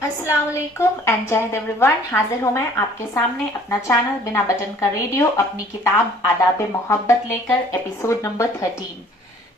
अस्सलाम वालेकुम एंड जय हिंद एवरीवन। हाजिर हूँ मैं आपके सामने अपना चैनल बिना बटन का रेडियो अपनी किताब आदाब मोहब्बत लेकर एपिसोड नंबर 13।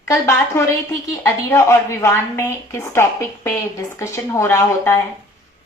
कल बात हो रही थी कि अदीरा और विवान में किस टॉपिक पे डिस्कशन हो रहा होता है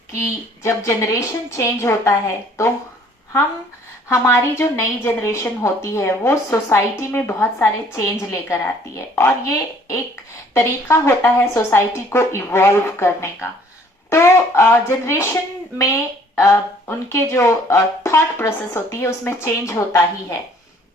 कि जब जनरेशन चेंज होता है तो हमारी जो नई जनरेशन होती है वो सोसाइटी में बहुत सारे चेंज लेकर आती है और ये एक तरीका होता है सोसाइटी को इवॉल्व करने का। तो जनरेशन में उनके जो थॉट प्रोसेस होती है उसमें चेंज होता ही है,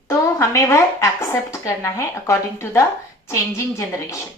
तो हमें वो एक्सेप्ट करना है according to the changing generation.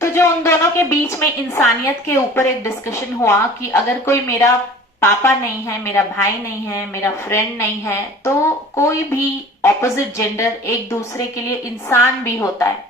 तो जो उन दोनों के बीच में इंसानियत के ऊपर एक डिस्कशन हुआ कि अगर कोई मेरा पापा नहीं है, मेरा भाई नहीं है, मेरा फ्रेंड नहीं है, तो कोई भी ऑपोजिट जेंडर एक दूसरे के लिए इंसान भी होता है,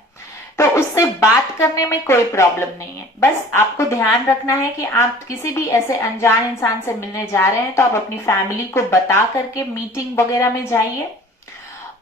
तो उससे बात करने में कोई प्रॉब्लम नहीं है। बस आपको ध्यान रखना है कि आप किसी भी ऐसे अनजान इंसान से मिलने जा रहे हैं तो आप अपनी फैमिली को बता करके मीटिंग वगैरह में जाइए।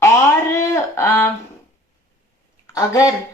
और अगर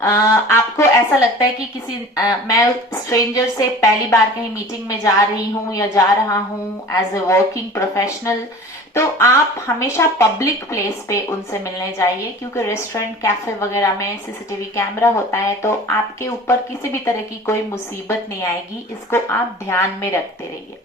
आपको ऐसा लगता है कि मैं स्ट्रेंजर से पहली बार कहीं मीटिंग में जा रही हूं या जा रहा हूं एज ए वर्किंग प्रोफेशनल, तो आप हमेशा पब्लिक प्लेस पे उनसे मिलने जाइए, क्योंकि रेस्टोरेंट कैफे वगैरह में सीसीटीवी कैमरा होता है, तो आपके ऊपर किसी भी तरह की कोई मुसीबत नहीं आएगी। इसको आप ध्यान में रखते रहिए।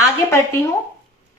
आगे बढ़ती हूँ।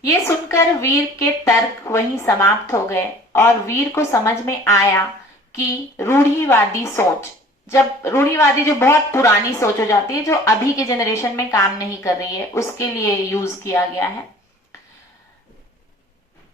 ये सुनकर वीर के तर्क वहीं समाप्त हो गए और वीर को समझ में आया कि रूढ़िवादी सोच, जब रूढ़िवादी जो बहुत पुरानी सोच हो जाती है, जो अभी के जनरेशन में काम नहीं कर रही है, उसके लिए यूज किया गया है,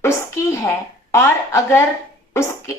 उसकी है। और अगर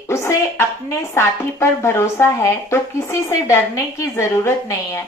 उसे अपने साथी पर भरोसा है तो किसी से डरने की जरूरत नहीं है।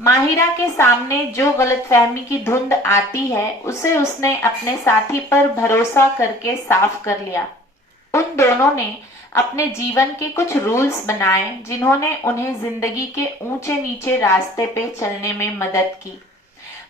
माहिरा के सामने जो गलतफहमी की धुंध आती है उसे उसने अपने साथी पर भरोसा करके साफ कर लिया। उन दोनों ने अपने जीवन के कुछ रूल्स बनाए जिन्होंने उन्हें जिंदगी के ऊंचे नीचे रास्ते पे चलने में मदद की।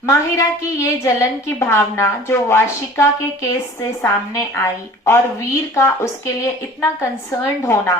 माहिरा की ये जलन की भावना जो वाशिका के केस से सामने आई और वीर का उसके लिए इतना कंसर्न्ड होना,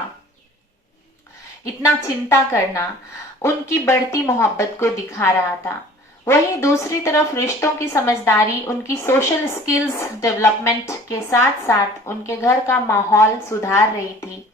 इतना चिंता करना, उनकी बढ़ती मोहब्बत को दिखा रहा था। वहीं दूसरी तरफ रिश्तों की समझदारी उनकी सोशल स्किल्स डेवलपमेंट के साथ साथ उनके घर का माहौल सुधार रही थी।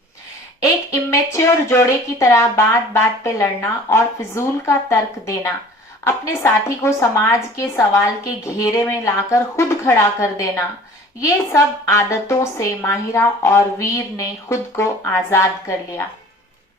एक इमेच्योर जोड़े की तरह बात बात पे लड़ना और फिजूल का तर्क देना, अपने साथी को समाज के सवाल के घेरे में लाकर खुद खड़ा कर देना, ये सब आदतों से माहिरा और वीर ने खुद को आजाद कर लिया।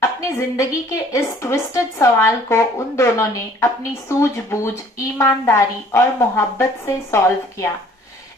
अपनी जिंदगी के इस ट्विस्टेड सवाल को उन दोनों ने अपनी सूझबूझ, ईमानदारी और मोहब्बत से सॉल्व किया।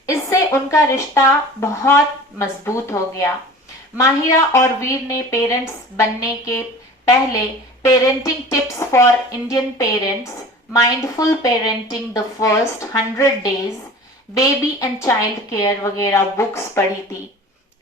इससे उनका रिश्ता बहुत मजबूत हो गया। माहिरा और वीर ने पेरेंट्स बनने के पहले parenting tips for Indian parents, mindful parenting the first 100 days, baby and child care वगैरह बुक्स पढ़ी थी।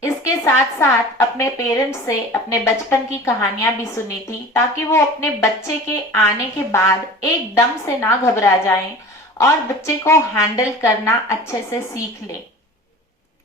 इसके साथ साथ अपने पेरेंट्स से अपने बचपन की कहानियां भी सुनी थी, ताकि वो अपने बच्चे के आने के बाद एकदम से ना घबरा जाएं और बच्चे को हैंडल करना अच्छे से सीख ले।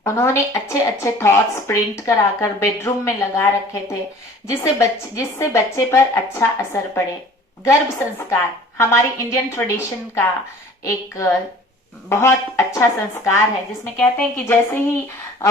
उन्होंने अच्छे अच्छे थॉट्स प्रिंट कराकर बेडरूम में लगा रखे थे, जिससे बच्चे पर अच्छा असर पड़े। गर्भ संस्कार हमारी इंडियन ट्रेडिशन का एक बहुत अच्छा संस्कार है, जिसमें कहते हैं कि जैसे he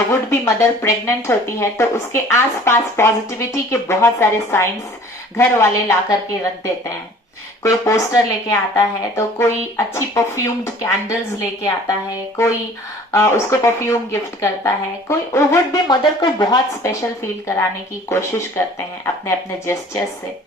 would be mother pregnant होती है तो उसके आसपास पॉजिटिविटी के बहुत सारे साइंस घर वाले ला करके रख देते हैं। कोई पोस्टर लेके आता है, तो कोई अच्छी परफ्यूम्ड कैंडल्स लेके आता है, कोई उसको परफ्यूम गिफ्ट करता है, कोई वुड बी मदर को बहुत स्पेशल फील कराने की कोशिश करते हैं अपने अपने जेस्चर्स से।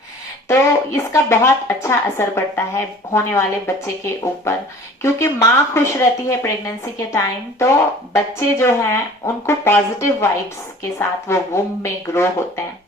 तो इसका बहुत अच्छा असर पड़ता है होने वाले बच्चे के ऊपर, क्योंकि माँ खुश रहती है प्रेगनेंसी के टाइम, तो बच्चे जो हैं उनको पॉजिटिव वाइब्स के साथ वो वुम्ब में ग्रो होते हैं।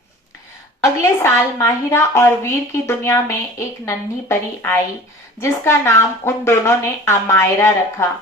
अगले साल माहिरा और वीर की दुनिया में एक नन्ही परी आई, जिसका नाम उन दोनों ने अमायरा रखा,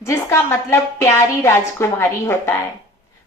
जिसका मतलब प्यारी राजकुमारी होता है।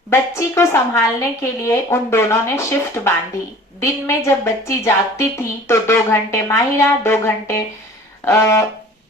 बच्ची को संभालने के लिए उन दोनों ने शिफ्ट बांधी। दिन में जब बच्ची जागती थी तो 2 घंटे माहिरा, 2 घंटे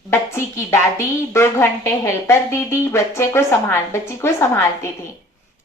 बच्ची की दादी, 2 घंटे हेल्पर दीदी बच्ची को संभालती थी।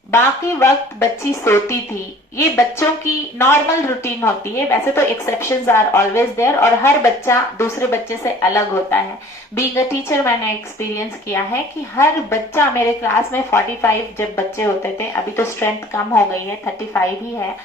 बाकी वक्त बच्ची सोती थी। ये बच्चों की नॉर्मल रूटीन होती है। वैसे तो एक्सेप्शंस आर ऑलवेज देयर और हर बच्चा दूसरे बच्चे से अलग होता है। बीइंग अ टीचर मैंने एक्सपीरियंस किया है कि हर बच्चा, मेरे क्लास में 45 जब बच्चे होते थे, अभी तो स्ट्रेंथ कम हो गई है, 35 ही है,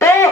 तो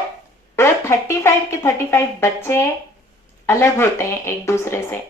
वो 35 के 35 बच्चे अलग होते हैं एक दूसरे से।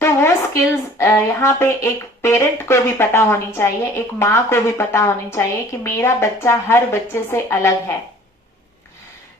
तो वो स्किल्स यहाँ पे एक पेरेंट को भी पता होनी चाहिए, एक माँ को भी पता होनी चाहिए कि मेरा बच्चा हर बच्चे से अलग है।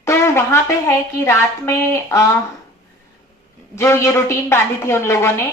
तो वहां पे है कि रात में जो ये रूटीन बांधी थी उन लोगों ने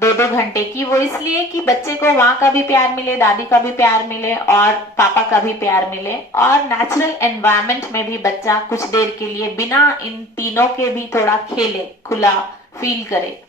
2-2 घंटे की, वो इसलिए कि बच्चे को वहां का भी प्यार मिले, दादी का भी प्यार मिले और पापा का भी प्यार मिले, और नेचुरल एनवायरनमेंट में भी बच्चा कुछ देर के लिए बिना इन तीनों के भी थोड़ा खेले, खुला फील करे।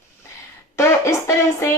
तो इस तरह से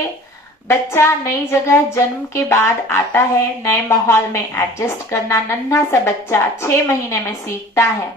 बच्चा नई जगह जन्म के बाद आता है, नए माहौल में एडजस्ट करना नन्हा सा बच्चा 6 महीने में सीखता है।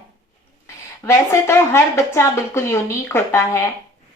वैसे तो हर बच्चा बिल्कुल यूनिक होता है।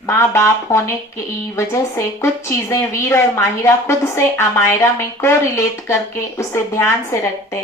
माँ बाप होने की वजह से कुछ चीजें वीर और माहिरा खुद से अमायरा में को रिलेट करके उसे ध्यान से रखते।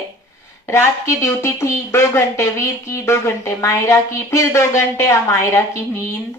रात की ड्यूटी थी, 2 घंटे वीर की, 2 घंटे माहिरा की, फिर 2 घंटे अमायरा की नींद।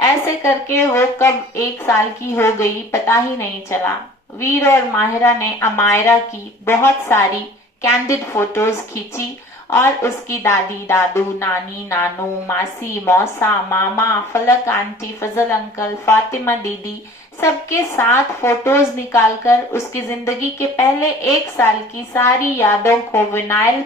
ऐसे करके वो कब 1 साल की हो गई पता ही नहीं चला। वीर और माहिरा ने अमायरा की बहुत सारी कैंडिड फोटोज खींची और उसकी दादी, दादू, नानी, नानू, मासी, मौसा, मामा, फलक आंटी, फजल अंकल, फातिमा दीदी, सबके साथ फोटोज निकालकर उसकी जिंदगी के पहले 1 साल की सारी यादों को विनाइल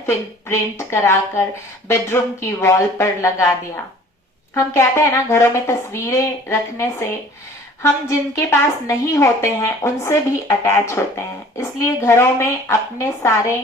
प्रिंट कराकर बेडरूम की वॉल पर लगा दिया। हम कहते हैं ना, घरों में तस्वीरें रखने से हम जिनके पास नहीं होते हैं उनसे भी अटैच होते हैं। इसलिए घरों में अपने सारे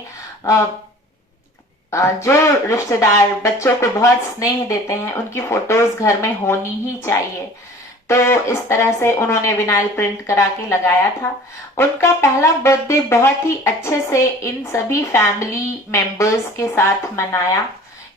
जो रिश्तेदार बच्चों को बहुत स्नेह देते हैं उनकी फोटोज घर में होनी ही चाहिए। तो इस तरह से उन्होंने विनाइल प्रिंट करा के लगाया था। उनका पहला बर्थडे बहुत ही अच्छे से इन सभी फैमिली मेंबर्स के साथ मनाया।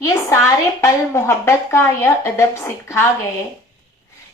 ये सारे पल मोहब्बत का यह अदब सिखा गए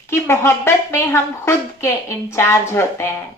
कि मोहब्बत में हम खुद के इंचार्ज होते हैं।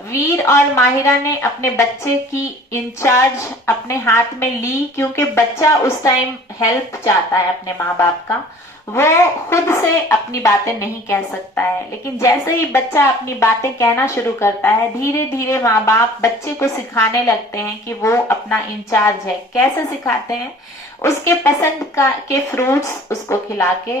वीर और माहिरा ने अपने बच्चे की इंचार्ज अपने हाथ में ली, क्योंकि बच्चा उस टाइम हेल्प चाहता है अपने माँ बाप का। वो खुद से अपनी बातें नहीं कह सकता है, लेकिन जैसे ही बच्चा अपनी बातें कहना शुरू करता है, धीरे धीरे माँ बाप बच्चे को सिखाने लगते हैं कि वो अपना इंचार्ज है। कैसे सिखाते हैं? उसके पसंद के फ्रूट्स उसको खिला के,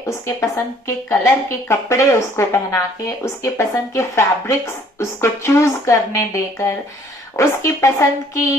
उसके पसंद के कलर के कपड़े उसको पहना के, उसके पसंद के फैब्रिक्स उसको चूज करने देकर, उसकी पसंद की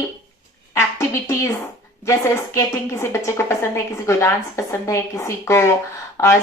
एक्टिविटीज जैसे स्केटिंग किसी बच्चे को पसंद है, किसी को डांस पसंद है, किसी को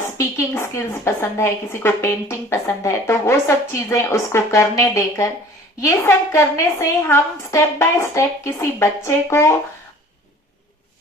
स्पीकिंग स्किल्स पसंद है, किसी को पेंटिंग पसंद है, तो वो सब चीजें उसको करने देकर, ये सब करने से हम स्टेप बाय स्टेप किसी बच्चे को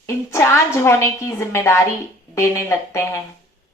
इंचार्ज होने की जिम्मेदारी देने लगते हैं।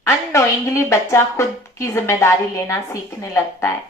अननोइंगली बच्चा खुद की जिम्मेदारी लेना सीखने लगता है।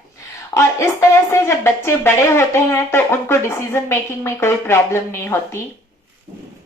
और इस तरह से जब बच्चे बड़े होते हैं तो उनको डिसीजन मेकिंग में कोई प्रॉब्लम नहीं होती।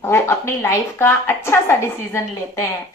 वो अपनी लाइफ का अच्छा सा डिसीजन लेते हैं।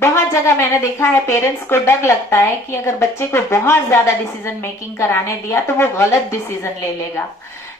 बहुत जगह मैंने देखा है पेरेंट्स को डर लगता है कि अगर बच्चे को बहुत ज्यादा डिसीजन मेकिंग कराने दिया तो वो गलत डिसीजन ले लेगा,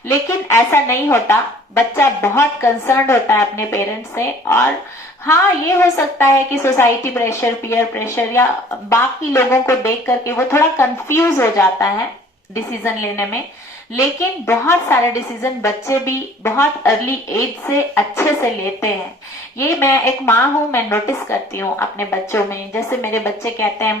लेकिन ऐसा नहीं होता। बच्चा बहुत कंसर्न होता है अपने पेरेंट्स से। और हाँ, ये हो सकता है कि सोसाइटी प्रेशर, पीयर प्रेशर या बाकी लोगों को देख करके वो थोड़ा कंफ्यूज हो जाता है डिसीजन लेने में, लेकिन बहुत सारे डिसीजन बच्चे भी बहुत अर्ली एज से अच्छे से लेते हैं। ये मैं एक माँ हूं, मैं नोटिस करती हूँ अपने बच्चों में। जैसे मेरे बच्चे कहते हैं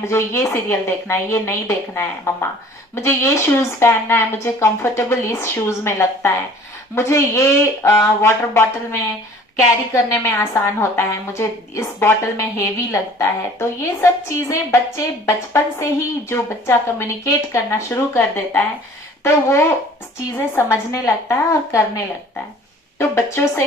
मुझे ये सीरियल देखना है, ये नहीं देखना है मम्मा, मुझे ये शूज पहनना है, मुझे कंफर्टेबल इस शूज में लगता है, मुझे ये वाटर बॉटल में कैरी करने में आसान होता है, मुझे इस बॉटल में हेवी लगता है। तो ये सब चीजें बच्चे बचपन से ही, जो बच्चा कम्युनिकेट करना शुरू कर देता है तो वो चीजें समझने लगता है और करने लगता है। तो बच्चों से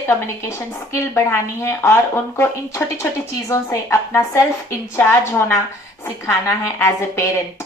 कम्युनिकेशन स्किल बढ़ानी है और उनको इन छोटी छोटी चीजों से अपना सेल्फ इंचार्ज होना सिखाना है एज ए पेरेंट।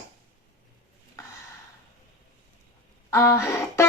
तो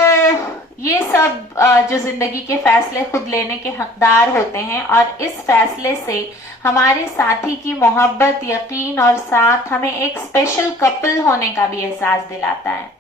ये सब जो जिंदगी के फैसले खुद लेने के हकदार होते हैं, और इस फैसले से हमारे साथी की मोहब्बत, यकीन और साथ हमें एक स्पेशल कपल होने का भी एहसास दिलाता है।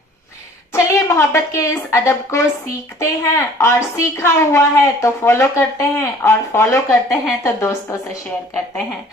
चलिए मोहब्बत के इस अदब को सीखते हैं, और सीखा हुआ है तो फॉलो करते हैं, और फॉलो करते हैं तो दोस्तों से शेयर करते हैं।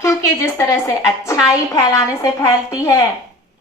क्योंकि जिस तरह से अच्छाई फैलाने से फैलती है,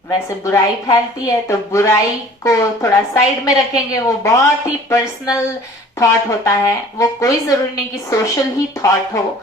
वैसे बुराई फैलती है। तो बुराई को थोड़ा साइड में रखेंगे, वो बहुत ही पर्सनल थॉट होता है, वो कोई जरूरी नहीं कि सोशल ही थॉट हो।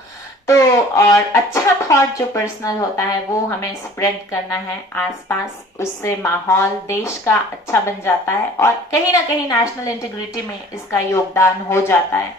तो और अच्छा थॉट जो पर्सनल होता है वो हमें स्प्रेड करना है आसपास, उससे माहौल देश का अच्छा बन जाता है, और कहीं ना कहीं नेशनल इंटीग्रिटी में इसका योगदान हो जाता है।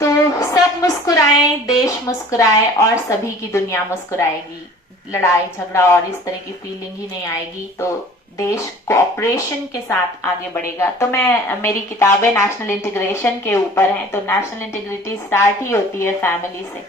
तो सब मुस्कुराएं, देश मुस्कुराए, और सभी की दुनिया मुस्कुराएगी। लड़ाई झगड़ा और इस तरह की फीलिंग ही नहीं आएगी, तो देश कोऑपरेशन के साथ आगे बढ़ेगा। तो मेरी किताबें नेशनल इंटीग्रेशन के ऊपर हैं, तो नेशनल इंटीग्रिटी स्टार्ट ही होती है फैमिली से,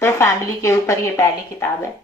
तो फैमिली के ऊपर ये पहली किताब है।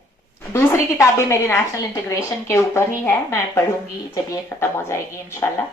दूसरी किताब भी मेरी नेशनल इंटीग्रेशन के ऊपर ही है, मैं पढ़ूंगी जब ये खत्म हो जाएगी इंशाल्लाह।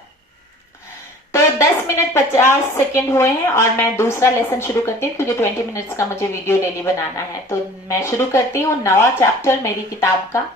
तो 10 मिनट 50 सेकेंड हुए हैं, और मैं दूसरा लेसन शुरू करती हूँ, क्योंकि 20 मिनट्स का मुझे वीडियो डेली बनाना है। तो मैं शुरू करती हूँ नवा चैप्टर मेरी किताब का।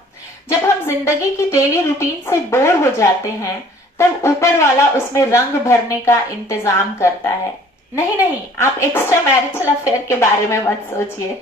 जब हम जिंदगी की डेली रूटीन से बोर हो जाते हैं, तब ऊपर वाला उसमें रंग भरने का इंतजाम करता है। नहीं नहीं, आप एक्स्ट्रा मैरिटल अफेयर के बारे में मत सोचिए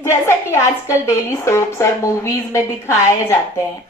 जैसा कि आजकल डेली सोप्स और मूवीज में दिखाए जाते हैं।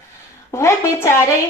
वो बेचारे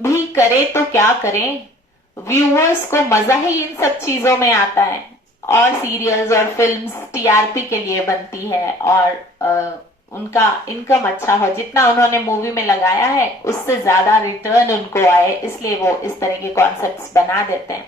भी करे तो क्या करें, व्यूअर्स को मजा ही इन सब चीजों में आता है, और सीरियल्स और फिल्म्स टीआरपी के लिए बनती है, और उनका इनकम अच्छा हो, जितना उन्होंने मूवी में लगाया है उससे ज्यादा रिटर्न उनको आए, इसलिए वो इस तरह के कॉन्सेप्ट्स बना देते हैं।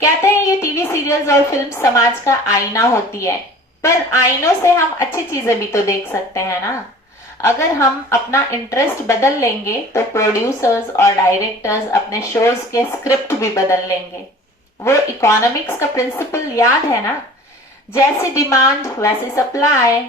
कहते हैं ये टीवी सीरियल्स और फिल्म समाज का आईना होती है, पर आईनों से हम अच्छी चीजें भी तो देख सकते हैं ना। अगर हम अपना इंटरेस्ट बदल लेंगे तो प्रोड्यूसर्स और डायरेक्टर्स अपने शोज के स्क्रिप्ट भी बदल लेंगे। वो इकोनॉमिक्स का प्रिंसिपल याद है ना, जैसी डिमांड वैसे सप्लाई।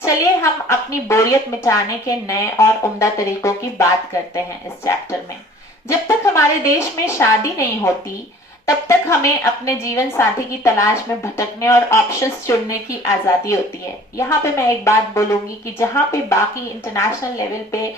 चलिए हम अपनी बोरियत मिटाने के नए और उम्दा तरीकों की बात करते हैं इस चैप्टर में। जब तक हमारे देश में शादी नहीं होती, तब तक हमें अपने जीवन साथी की तलाश में भटकने और ऑप्शंस चुनने की आजादी होती है। यहाँ पे मैं एक बात बोलूंगी कि जहाँ पे बाकी इंटरनेशनल लेवल पे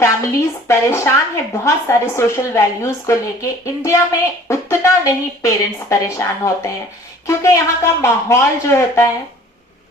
फैमिलीज परेशान है बहुत सारे सोशल वैल्यूज को लेके, इंडिया में उतना नहीं पेरेंट्स परेशान होते हैं, क्योंकि यहाँ का माहौल जो होता है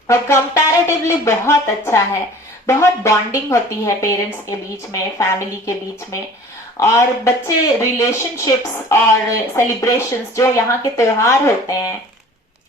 और कंपैरेटिवली बहुत अच्छा है। बहुत बॉन्डिंग होती है पेरेंट्स के बीच में, फैमिली के बीच में, और बच्चे रिलेशनशिप्स और सेलिब्रेशंस, जो यहाँ के त्योहार होते हैं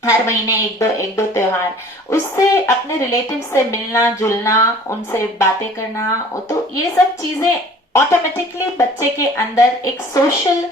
हर महीने एक दो त्योहार, उससे अपने रिलेटिव से मिलना जुलना, उनसे बातें करना, तो ये सब चीजें ऑटोमेटिकली बच्चे के अंदर एक social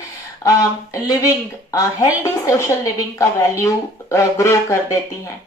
living, healthy social living का वैल्यू ग्रो कर देती हैं।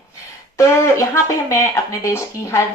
तो यहाँ पे मैं अपने देश की हर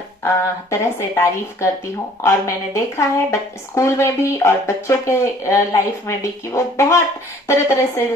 तरह से तारीफ करती हूँ, और मैंने देखा है स्कूल में भी और बच्चों के लाइफ में भी कि वो बहुत तरह तरह से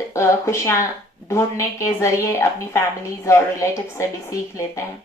खुशियां ढूंढने के जरिए अपनी फैमिलीज और रिलेटिव से भी सीख लेते हैं।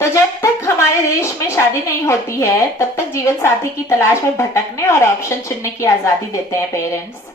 तो जब तक हमारे देश में शादी नहीं होती है, तब तक जीवन साथी की तलाश में भटकने और ऑप्शन चुनने की आजादी देते हैं पेरेंट्स।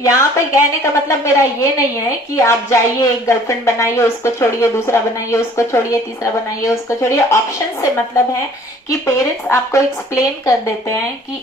यहाँ पे कहने का मतलब मेरा ये नहीं है कि आप जाइए एक गर्लफ्रेंड बनाइए, उसको छोड़िए, दूसरा बनाइए, उसको छोड़िए, तीसरा बनाइए, उसको छोड़िए। ऑप्शन से मतलब है कि पेरेंट्स आपको एक्सप्लेन कर देते हैं कि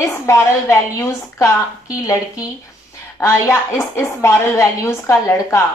इस मॉरल वैल्यूज का की लड़की या इस मॉरल वैल्यूज का लड़का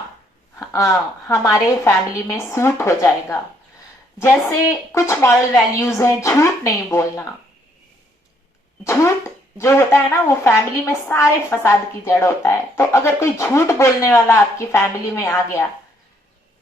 हमारे फैमिली में सूट हो जाएगा। जैसे कुछ मॉरल वैल्यूज हैं, झूठ नहीं बोलना। झूठ जो होता है ना, वो फैमिली में सारे फसाद की जड़ होता है। तो अगर कोई झूठ बोलने वाला आपकी फैमिली में आ गया,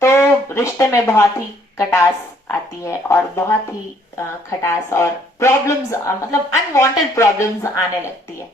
तो रिश्ते में बहुत ही खटास आती है, और बहुत ही खटास और प्रॉब्लम्स, मतलब अनवांटेड प्रॉब्लम्स आने लगती है।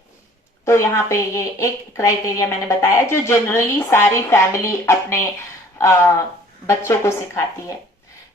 तो यहाँ पे ये एक क्राइटेरिया मैंने बताया जो जनरली सारी फैमिली अपने बच्चों को सिखाती है।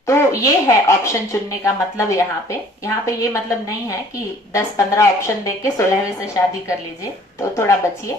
तो ये है ऑप्शन चुनने का मतलब। यहाँ पे ये मतलब नहीं है कि 10-15 ऑप्शन देख के 16वें से शादी कर लीजिए, तो थोड़ा बचिए।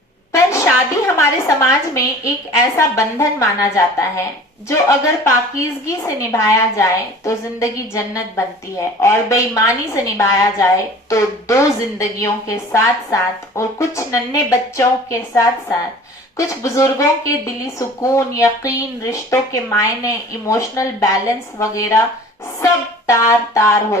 पर शादी हमारे समाज में एक ऐसा बंधन माना जाता है जो अगर पाकीज़गी से निभाया जाए तो जिंदगी जन्नत बनती है, और बेईमानी से निभाया जाए तो दो जिंदगियों के साथ साथ और कुछ नन्हे बच्चों के साथ साथ कुछ बुजुर्गों के दिली सुकून, यकीन, रिश्तों के मायने, इमोशनल बैलेंस वगैरह सब तार तार हो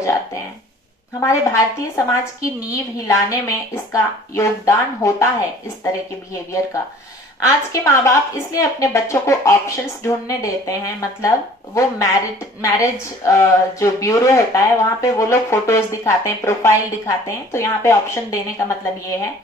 जाते हैं। हमारे भारतीय समाज की नींव हिलाने में इसका योगदान होता है, इस तरह के बिहेवियर का। आज के माँ बाप इसलिए अपने बच्चों को ऑप्शंस ढूंढने देते हैं, मतलब वो मैरिज जो ब्यूरो होता है वहां पे वो लोग फोटोज दिखाते हैं, प्रोफाइल दिखाते हैं। तो यहाँ पे ऑप्शन देने का मतलब ये है,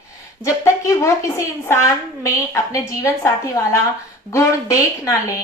जब तक कि वो किसी इंसान में अपने जीवन साथी वाला गुण देख ना ले,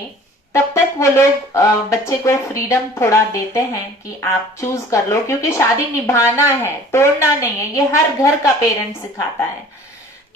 तब तक वो लोग बच्चे को फ्रीडम थोड़ा देते हैं कि आप चूज कर लो, क्योंकि शादी निभाना है, तोड़ना नहीं है। ये हर घर का पेरेंट सिखाता है,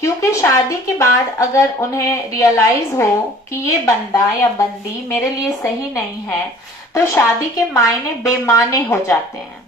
क्योंकि शादी के बाद अगर उन्हें रियलाइज हो कि ये बंदा या बंदी मेरे लिए सही नहीं है, तो शादी के मायने बेमाने हो जाते हैं।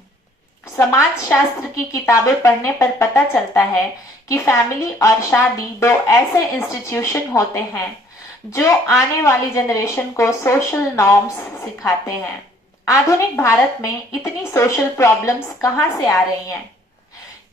समाज शास्त्र की किताबें पढ़ने पर पता चलता है कि फैमिली और शादी दो ऐसे इंस्टीट्यूशन होते हैं जो आने वाली जनरेशन को सोशल नॉर्म्स सिखाते हैं। आधुनिक भारत में इतनी सोशल प्रॉब्लम्स कहां से आ रही हैं?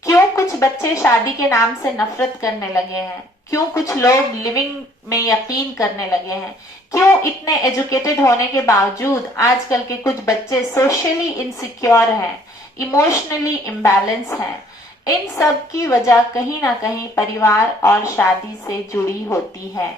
क्यों कुछ बच्चे शादी के नाम से नफरत करने लगे हैं? क्यों कुछ लोग लिविंग में यकीन करने लगे हैं? क्यों इतने एजुकेटेड होने के बावजूद आजकल के कुछ बच्चे सोशली इनसिक्योर हैं, इमोशनली इम्बैलेंस हैं? इन सब की वजह कहीं ना कहीं परिवार और शादी से जुड़ी होती है,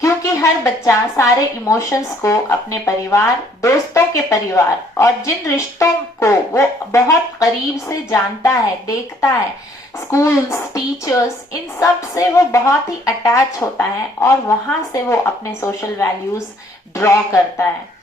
क्योंकि हर बच्चा सारे इमोशंस को अपने परिवार, दोस्तों के परिवार और जिन रिश्तों को वो बहुत करीब से जानता है, देखता है, स्कूल्स, टीचर्स, इन सब से वो बहुत ही अटैच होता है और वहां से वो अपने सोशल वैल्यूज ड्रॉ करता है।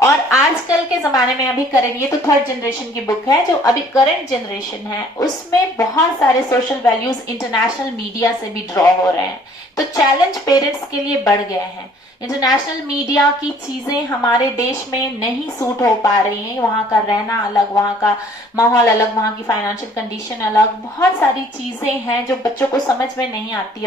और आजकल के जमाने में अभी करंट, ये तो थर्ड जनरेशन की बुक है, जो अभी करंट जनरेशन है उसमें बहुत सारे सोशल वैल्यूज इंटरनेशनल मीडिया से भी ड्रॉ हो रहे हैं। तो चैलेंज पेरेंट्स के लिए बढ़ गए हैं। इंटरनेशनल मीडिया की चीजें हमारे देश में नहीं सूट हो पा रही हैं। वहां का रहना अलग, वहां का माहौल अलग, वहां की फाइनेंशियल कंडीशन अलग, बहुत सारी चीजें हैं जो बच्चों को समझ में नहीं आती।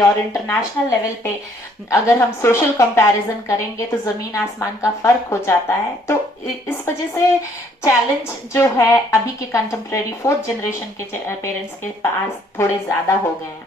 और इंटरनेशनल लेवल पे अगर हम सोशल कंपैरिजन करेंगे तो जमीन आसमान का फर्क हो जाता है। तो इस वजह से चैलेंज जो है अभी के कंटेम्प्रेरी फोर्थ जनरेशन के पेरेंट्स के पास थोड़े ज्यादा हो गए हैं।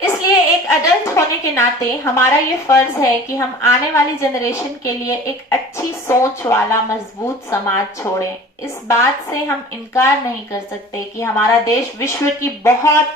इसलिए एक अडल्ट होने के नाते हमारा ये फर्ज है कि हम आने वाली जनरेशन के लिए एक अच्छी सोच वाला मजबूत समाज छोड़ें। इस बात से हम इनकार नहीं कर सकते कि हमारा देश विश्व की बहुत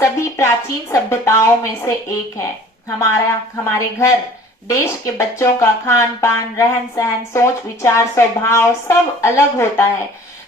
सभी प्राचीन सभ्यताओं में से एक है। हमारे घर, देश के बच्चों का खान पान, रहन सहन, सोच विचार, स्वभाव सब अलग होता है।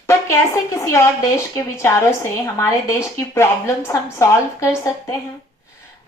तो कैसे किसी और देश के विचारों से हमारे देश की प्रॉब्लम्स हम सॉल्व कर सकते हैं?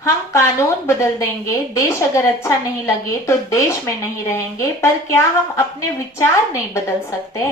हम कानून बदल देंगे, देश अगर अच्छा नहीं लगे तो देश में नहीं रहेंगे, पर क्या हम अपने विचार नहीं बदल सकते?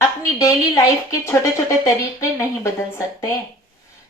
अपनी डेली लाइफ के छोटे छोटे तरीके नहीं बदल सकते,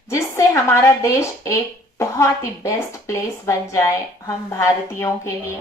जिससे हमारा देश एक बहुत ही बेस्ट प्लेस बन जाए हम भारतीयों के लिए?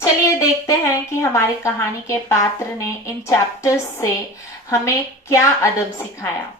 चलिए देखते हैं कि हमारी कहानी के पात्र ने इन चैप्टर्स से हमें क्या अदब सिखाया।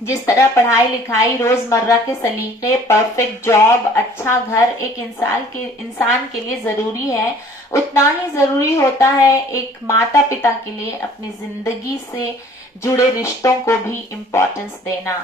जिस तरह पढ़ाई लिखाई, रोजमर्रा के सलीके, परफेक्ट जॉब, अच्छा घर एक इंसान के लिए जरूरी है, उतना ही जरूरी होता है एक माता पिता के लिए अपनी जिंदगी से जुड़े रिश्तों को भी इम्पोर्टेंस देना।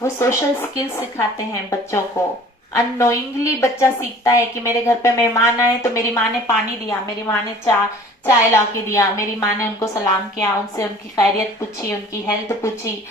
वो सोशल स्किल्स सिखाते हैं बच्चों को। अननोइंगली बच्चा सीखता है कि मेरे घर पे मेहमान आए तो मेरी माँ ने पानी दिया, मेरी माँ ने चाय ला के दिया, मेरी माँ ने उनको सलाम किया, उनसे उनकी खैरियत पूछी, उनकी हेल्थ पूछी,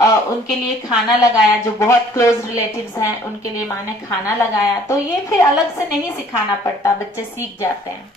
उनके लिए खाना लगाया। जो बहुत क्लोज रिलेटिव्स हैं उनके लिए माँ ने खाना लगाया। तो ये फिर अलग से नहीं सिखाना पड़ता, बच्चे सीख जाते हैं।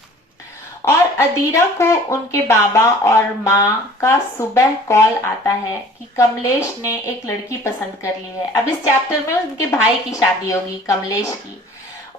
और अदीरा को उनके बाबा और माँ का सुबह कॉल आता है कि कमलेश ने एक लड़की पसंद कर ली है। अब इस चैप्टर में उनके भाई की शादी होगी, कमलेश की।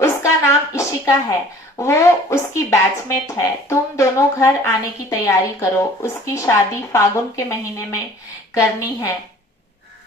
उसका नाम इशिका है, वो उसकी बैचमेट है। तुम दोनों घर आने की तैयारी करो, उसकी शादी फागुन के महीने में करनी है।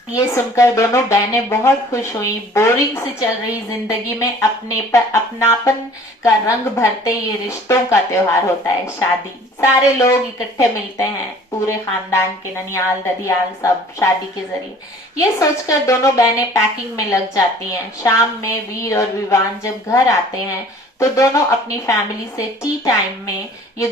ये सुनकर दोनों बहनें बहुत खुश हुई। बोरिंग से चल रही जिंदगी में अपनापन का रंग भरते ये रिश्तों का त्योहार होता है शादी। सारे लोग इकट्ठे मिलते हैं, पूरे खानदान के, ननियाल ददियाल सब शादी के जरिए। ये सोचकर दोनों बहनें पैकिंग में लग जाती हैं। शाम में वीर और विवान जब घर आते हैं तो दोनों अपनी फैमिली से टी टाइम में ये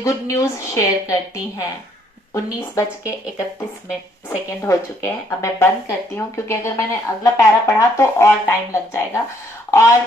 गुड न्यूज शेयर करती हैं। 19:31 हो चुके हैं। अब मैं बंद करती हूँ, क्योंकि अगर मैंने अगला पैरा पढ़ा तो और टाइम लग जाएगा, और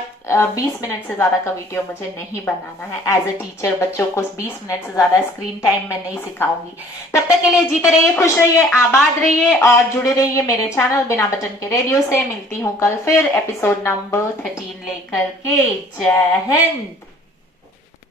20 मिनट से ज्यादा का वीडियो मुझे नहीं बनाना है। एज अ टीचर बच्चों को 20 मिनट से ज्यादा स्क्रीन टाइम मैं नहीं सिखाऊंगी। तब तक के लिए जीते रहिए, खुश रहिए, आबाद रहिए और जुड़े रहिए मेरे चैनल बिना बटन के रेडियो से। मिलती हूँ कल फिर एपिसोड नंबर 13 लेकर के। जय हिंद।